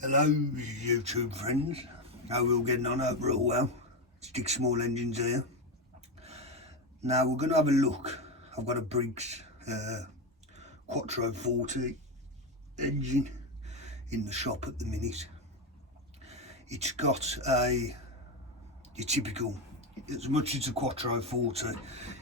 Hello YouTube friends, how are we all getting on? Hope we're all well. It's Dick Small Engines here. Now we're going to have a look. I've got a Briggs Quattro 40 engine in the shop at the minute. It's got your typical, as much as a Quattro 40,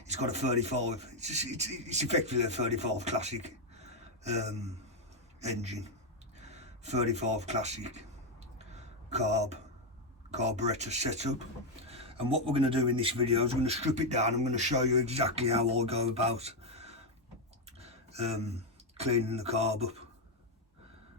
it's got a 35. It's effectively a 35 classic engine. 35 classic carburettor setup, and what we're going to do in this video is we're going to strip it down. I'm going to show you exactly how I go about cleaning the carb up.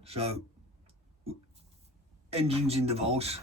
So engines in the vise,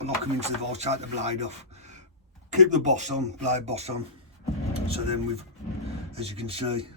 lock them into the vise, take the blade off, keep the blade boss on, so then we've, as you can see,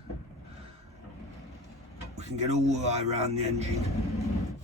we can get all the way around the engine,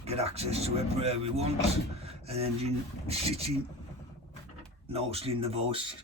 get access to everywhere we want, an engine sitting nicely in the vise,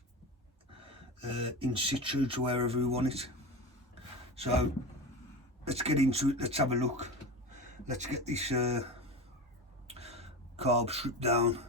in situ to wherever we want it. So let's get into it, let's have a look, let's get this carb stripped down,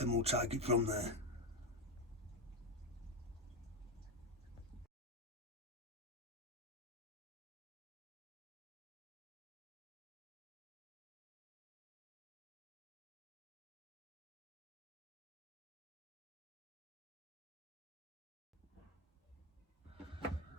and we'll take it from there.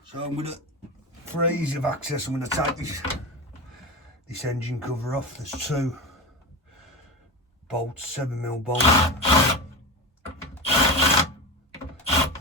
So I'm going to, for ease of access, I'm going to take this engine cover off. There's two bolts, 7mm bolts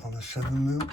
on a 7mm.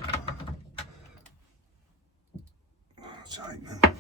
That's 8mm.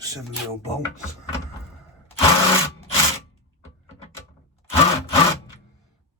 7mm bolts.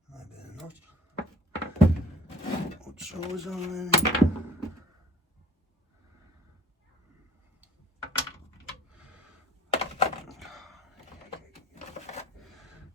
Maybe they're not. What size are they?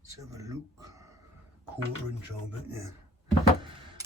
Let's have a look. 1/4 inch, I bet, yeah.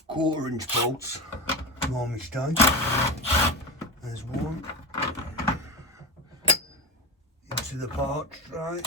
1/4 inch bolts, my mistake. There's one. Into the part tray.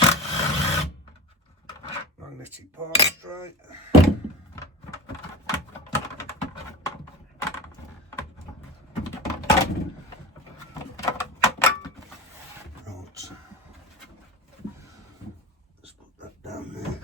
Magnetic part tray. Right. Let's put that down there.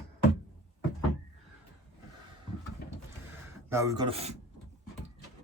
Now we've got a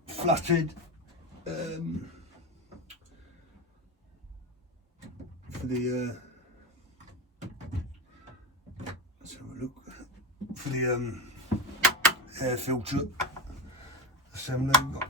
flathead for the let's have a look, for the air filter assembly. We've got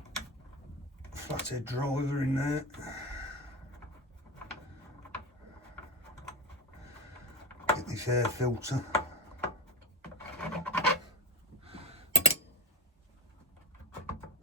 a flathead driver in there. Get this air filter.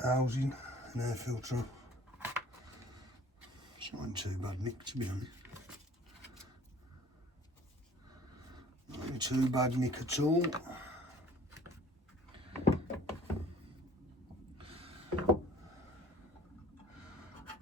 Housing and air filter. It's not in too bad nick, to be honest. Not in too bad nick at all.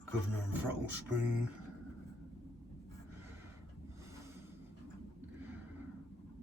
Governor and throttle spring.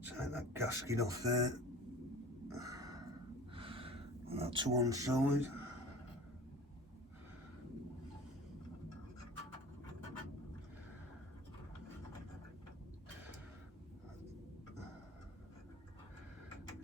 Take that gasket off there. And that to one side.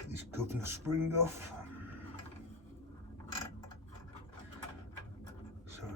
This governor spring off. Sorry,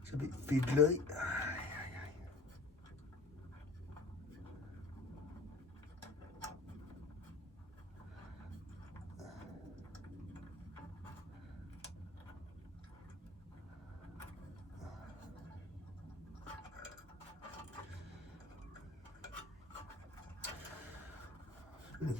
it's a bit fiddly. Bit of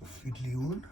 a fiddly one.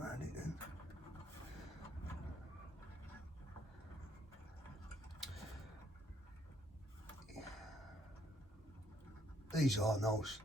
Add it in. These are nice,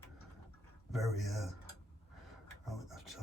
very oh, that's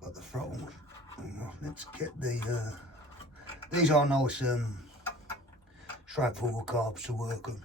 got the throttle. Let's get the these are nice straightforward carbs to work on.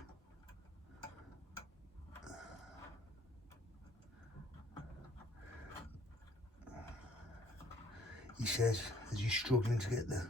He says as he's struggling to get the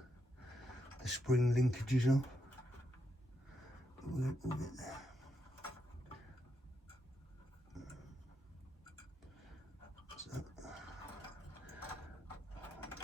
spring linkages off. We'll get there. So,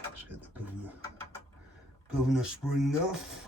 let's get the governor spring off.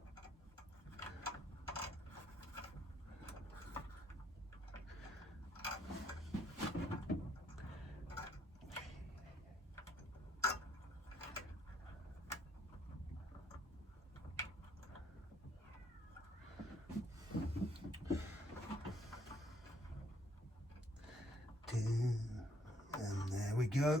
And there we go.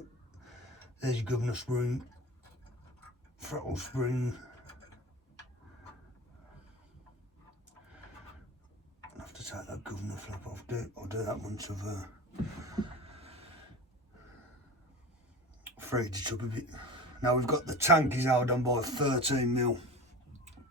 There's your governor spring, throttle spring. I'll have to take that governor flap off. I'll do that once I've freed it up a bit. Now we've got the tank is held on by a 13mm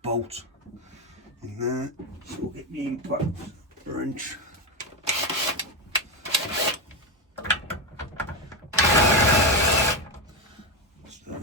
bolt in there, so we'll get the impact wrench.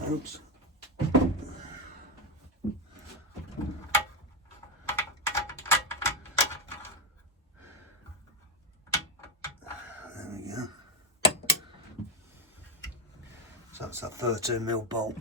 Oops. There we go. So that's that 13mm bolt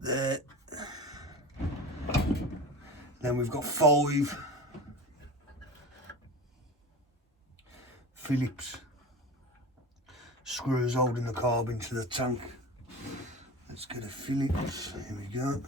there. Then we've got 5 Phillips screws holding the carb into the tank. Let's get a Phillips, here we go.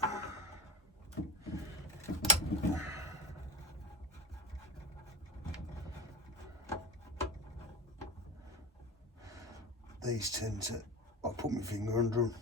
These tend to, I'll put my finger under them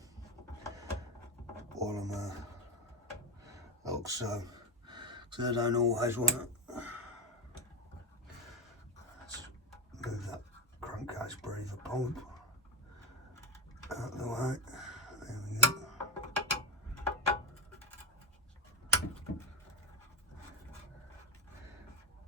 while I'm like so, because I don't always want to. Let's move that crankcase breather pump out of the way. There we go.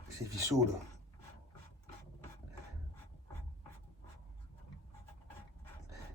See if you sort of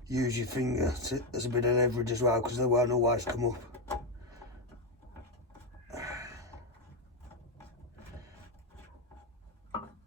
use your finger, there's a bit of leverage as well because they won't always come up.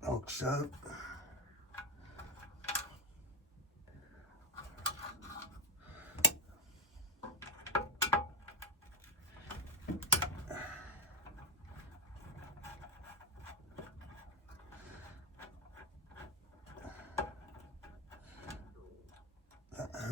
Like so.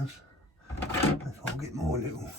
If I'll get my little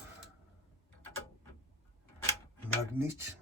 magnet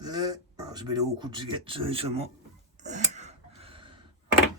there, that was a bit awkward to get to somewhat. And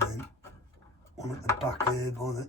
then one at the back there by the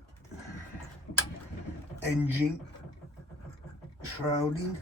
engine shrouding.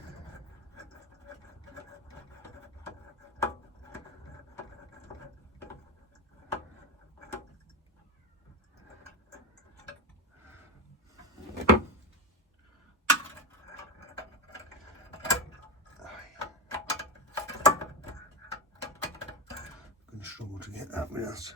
Struggle to get that without.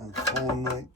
And finally,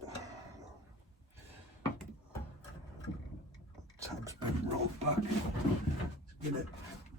tab's been rolled back. Let's get it.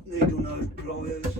Needle nose pliers.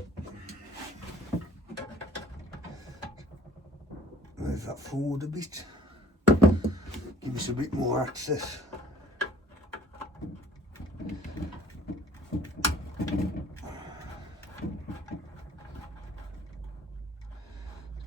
Move that forward a bit. Give us a bit more access.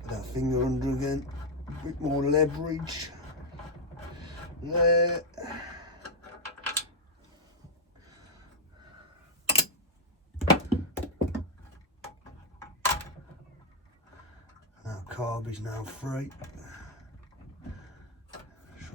Get our finger under again, a bit more leverage there. Our carb is now free.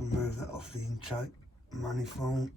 remove that off the intake manifold.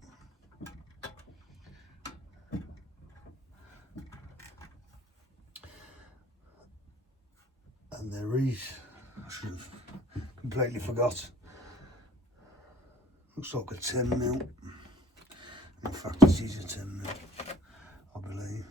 And there is, I should have completely forgot, looks like a 10mm. In fact, this is a 10mm, I believe.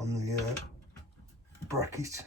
On the bracket.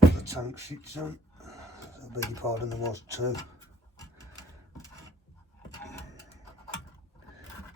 The tank sits on. I beg your pardon, there was two.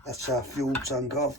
That's our fuel tank off.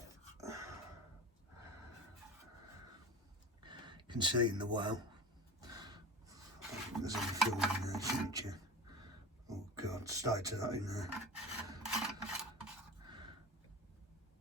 You can see in the well. There's any fuel in there, shouldn't you? Oh God, stay to that in there.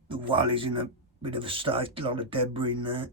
The well is in a bit of a state, a lot of debris in there.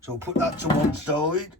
So we'll put that to one side.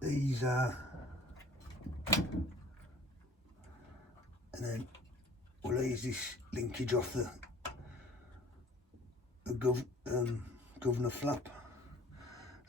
These are, and then we'll ease this linkage off the governor flap.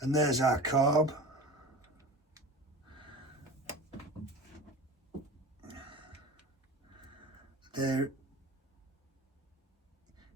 And there's our carb. There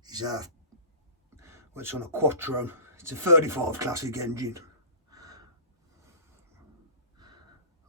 is our, well, it's on a Quattro. It's a 35 classic engine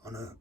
on a,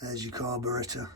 there's your carburettor.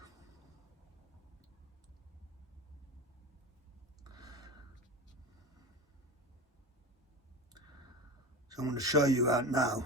So I'm going to show you out now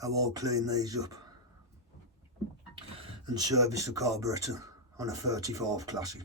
how I'll clean these up and service the carburettor on a 35 classic.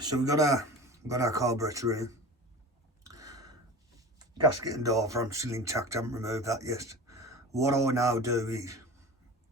So we've got our carburettor in. Gasket and diaphragm still intact, haven't removed that yet. What I now do is,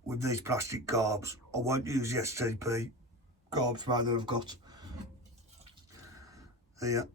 with these plastic carbs, I won't use the STP carb spray that I've got here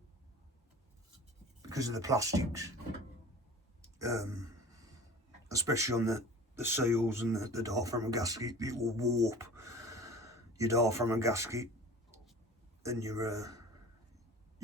because of the plastics, especially on the seals and the diaphragm and gasket. It will warp your diaphragm and gasket and your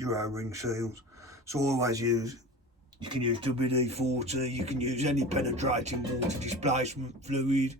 O-ring seals. So I always use, you can use WD-40, you can use any penetrating water displacement fluid.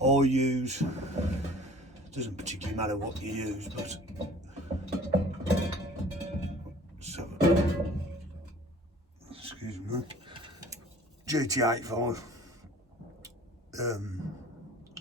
I use, it doesn't particularly matter what you use, but so, excuse me, GT85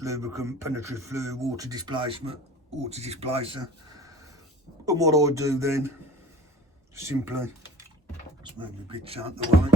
lubricant, penetrating fluid, water displacer. And what I do then, simply, let's move the bits out the way.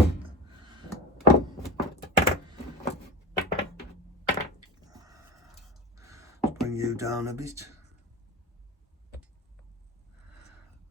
Let's bring you down a bit.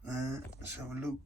Let's have a look.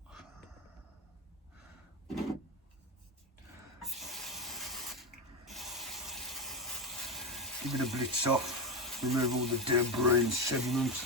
Give it a blitz off, remove all the debris and sediment.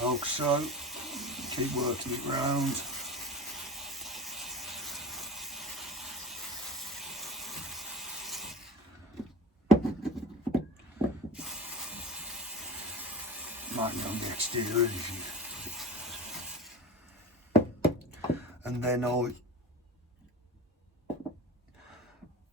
Like so, keep working it round. Mainly on the exterior engine. And then I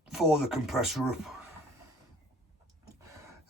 fire the compressor up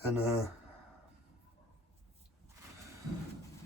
and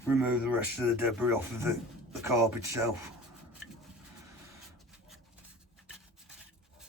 remove the rest of the debris off of the carb itself.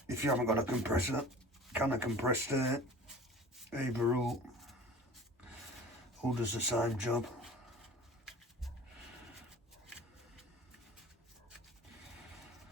If you haven't got a compressor, can a compressed air, either or does the same job.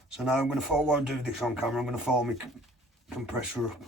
So now I'm going to fire, I won't do this on camera, I'm going to fire my compressor up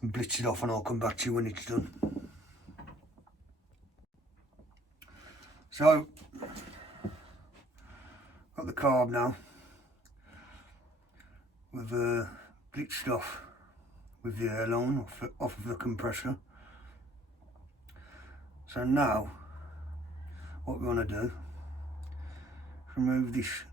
and blitz it off, and I'll come back to you when it's done. So, got the carb now. We've blitzed off with the airline off of the compressor. So now, what we want to do, remove this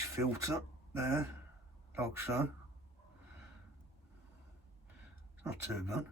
filter there, like so. Not too bad,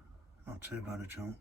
not too bad at all.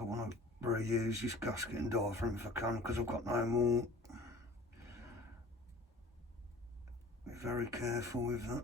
I want to reuse this gasket and diaphragm if I can, because I've got no more. Be very careful with that.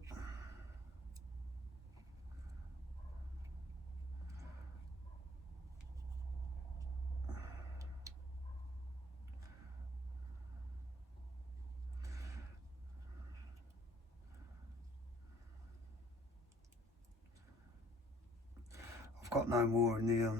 I've got no more in the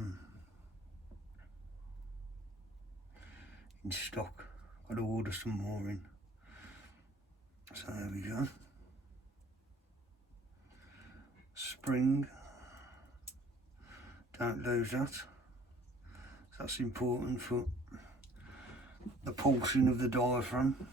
in stock. Got to order some more in. So there we go. Spring. Don't lose that. That's important for the pulsing of the diaphragm.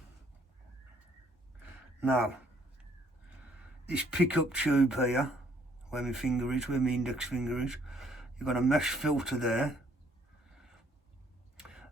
Now, this pickup tube here, where my finger is, where my index finger is, you've got a mesh filter there.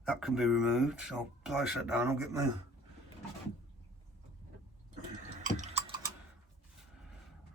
That can be removed, so I'll place that down. I'll get my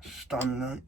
stand there.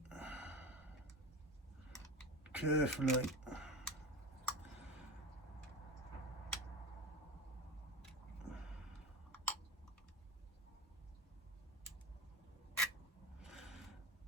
Carefully.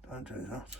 Don't do that.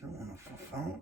Don't want to fluff out.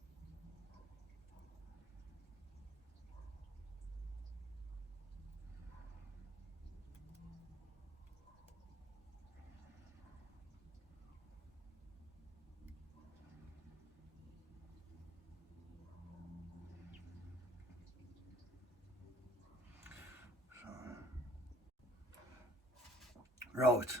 Right,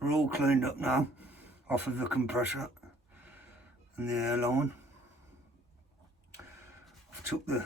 we're all cleaned up now, off of the compressor and the airline. I've took the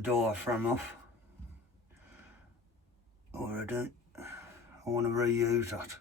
diaphragm off already. I want to reuse that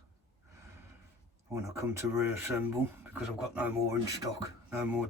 when I come to reassemble, because I've got no more in stock, no more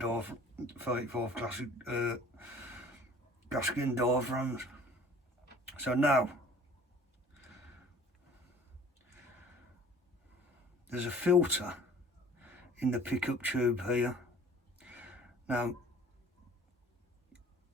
35 classic gasket and diaphragms. So now, there's a filter in the pickup tube here. Now,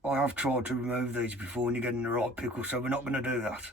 I have tried to remove these before and you're getting the right pickle, so we're not going to do that,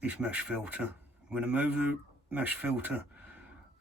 this mesh filter. I'm going to move the mesh filter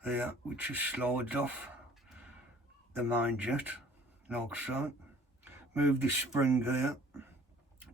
here, which just slides off the main jet, like so. Move this spring here.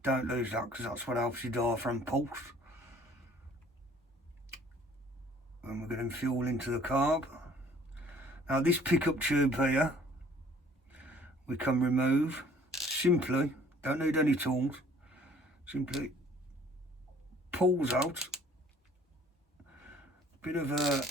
Don't lose that, because that's what helps your diaphragm pulse. And we're getting fuel into the carb. Now this pickup tube here, we can remove simply, don't need any tools, simply pulls out, bit of a,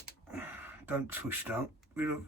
don't twist out, bit of,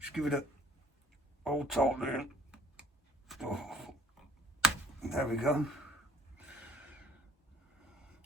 just give it a hold tight there. Oh, there we go.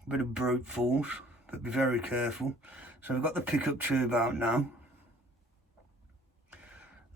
A bit of brute force, but be very careful. So we've got the pickup tube out now,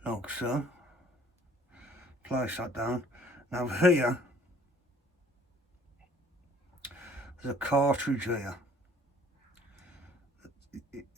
like so. Place that down. Now here, there's a cartridge here,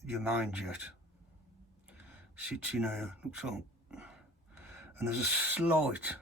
your main jet sits in here, looks like, and there's a slight,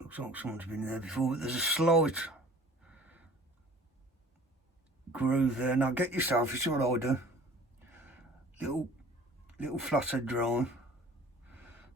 looks like someone's been there before, but there's a slight groove there. Now get yourself, this is what I do, little flathead drive,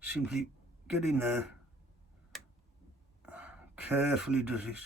simply get in there, carefully does it.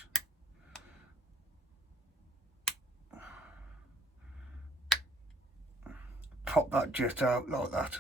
Pop that jet out like that.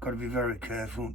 Got to be very careful.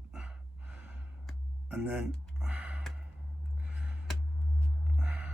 And then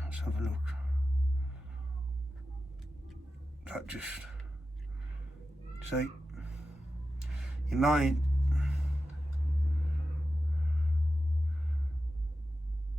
let's have a look. That just, see, you might,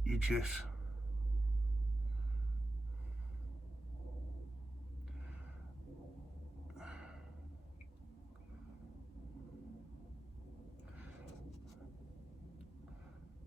you just,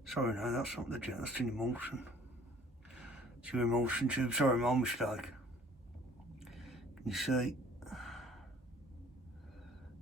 sorry, no, that's not the jet, that's an emulsion. It's your emulsion tube, sorry, my mistake. Can you see?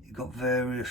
You've got various,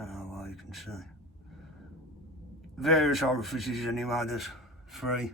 I don't know why you can see. Various orifices anyway, there's three.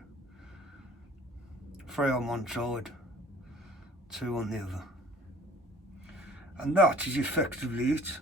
Three on one side, two on the other. And that is effectively it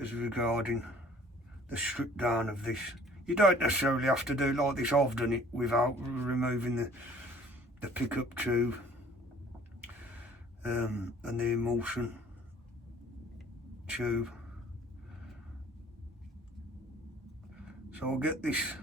as regarding the strip down of this. You don't necessarily have to do it like this. I've done it without removing the pickup tube and the emulsion tube. So I'll get this.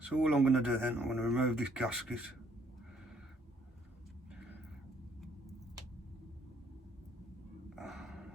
So all I'm going to do then, I'm going to remove this gasket.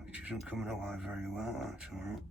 Which isn't coming away very well, that's alright.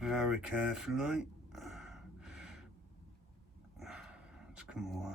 Very carefully. Let's come away.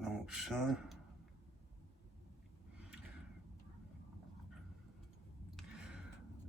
Like so.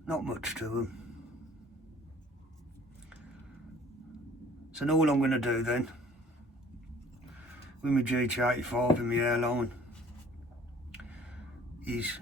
Not much to them. So now all I'm going to do then, with my GT85 and my airline, is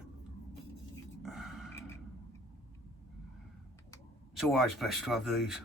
it's always best to have these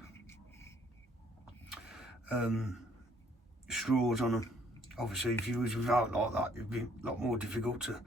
straws on them. Obviously if you was without like that, it'd be a lot more difficult to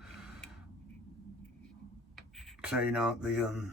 clean out the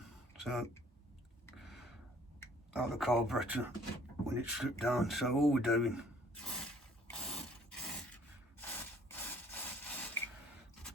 out the carburettor when it's stripped down. So all we're doing,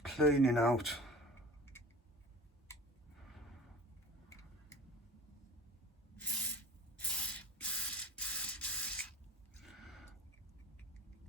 cleaning out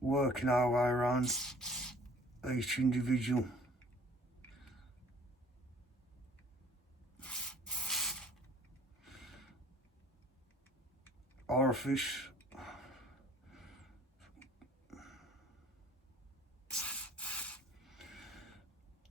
working our way around each individual orifice.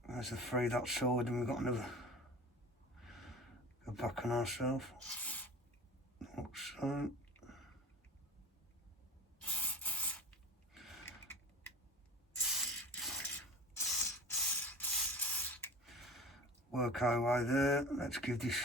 There's the three that side, and we've got another. Go back on ourselves. Like so. Work our way there. Let's give this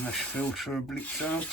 mesh filter a blitz out.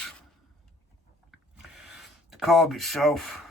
The carb itself,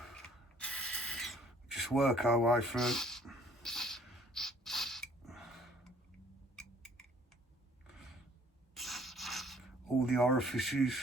just work our way through. All the orifices.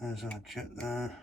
There's our jet there.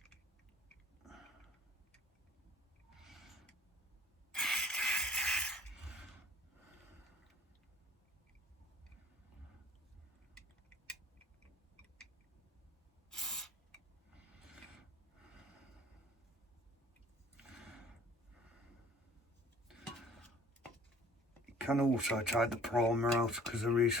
Can also take the primer out because there is,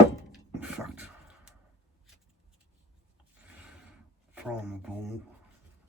in fact, primer ball.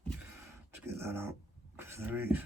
Let's get that out because there is.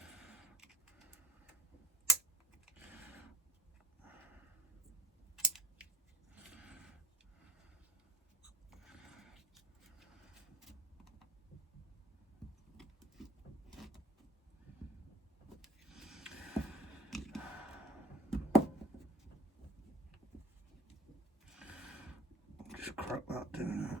just crack that doing that.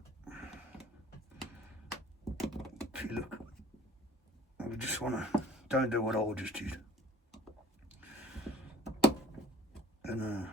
If you look, we just want to, don't do what I just did. And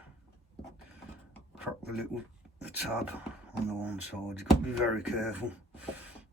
crack the tab on the one side. You've got to be very careful,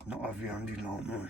not heavy-handed like me.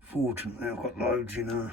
Fortunately, I've got loads in there.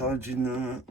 Loads in there.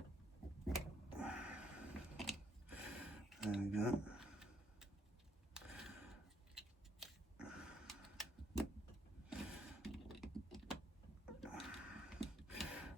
There we go.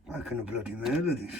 Making a bloody meal of this.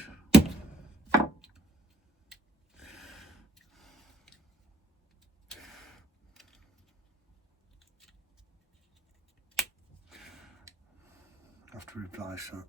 Have to replace that.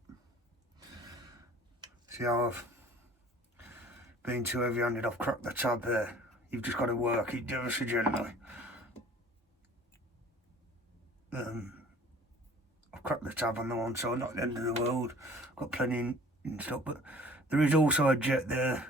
See how I've been too heavy-handed, I've cracked the tab there. You've just got to work it ever so gently. I've cracked the tab on the one side, not the end of the world. Got plenty in stock, but there is also a jet there.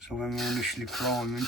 So when we're initially priming,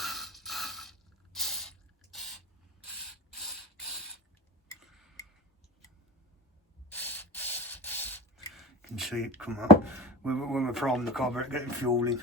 you can see it come up. When we're priming the carburettor, getting fuel in,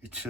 it's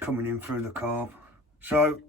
coming in through the carb. So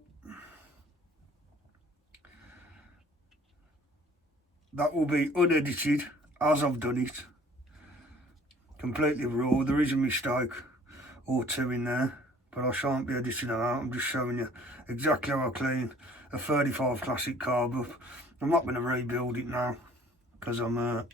that will be unedited as I've done it, completely raw. There is a mistake or two in there, but I shan't be editing them out. I'm just showing you exactly how I clean a 35 classic carb up. I'm not going to rebuild it now because I'm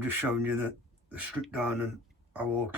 just showing you the strip down and how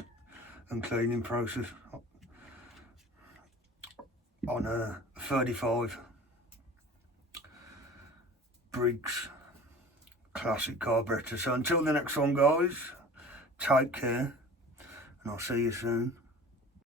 and cleaning process on a 35 Briggs classic carburettor. So until the next one, guys, take care and I'll see you soon.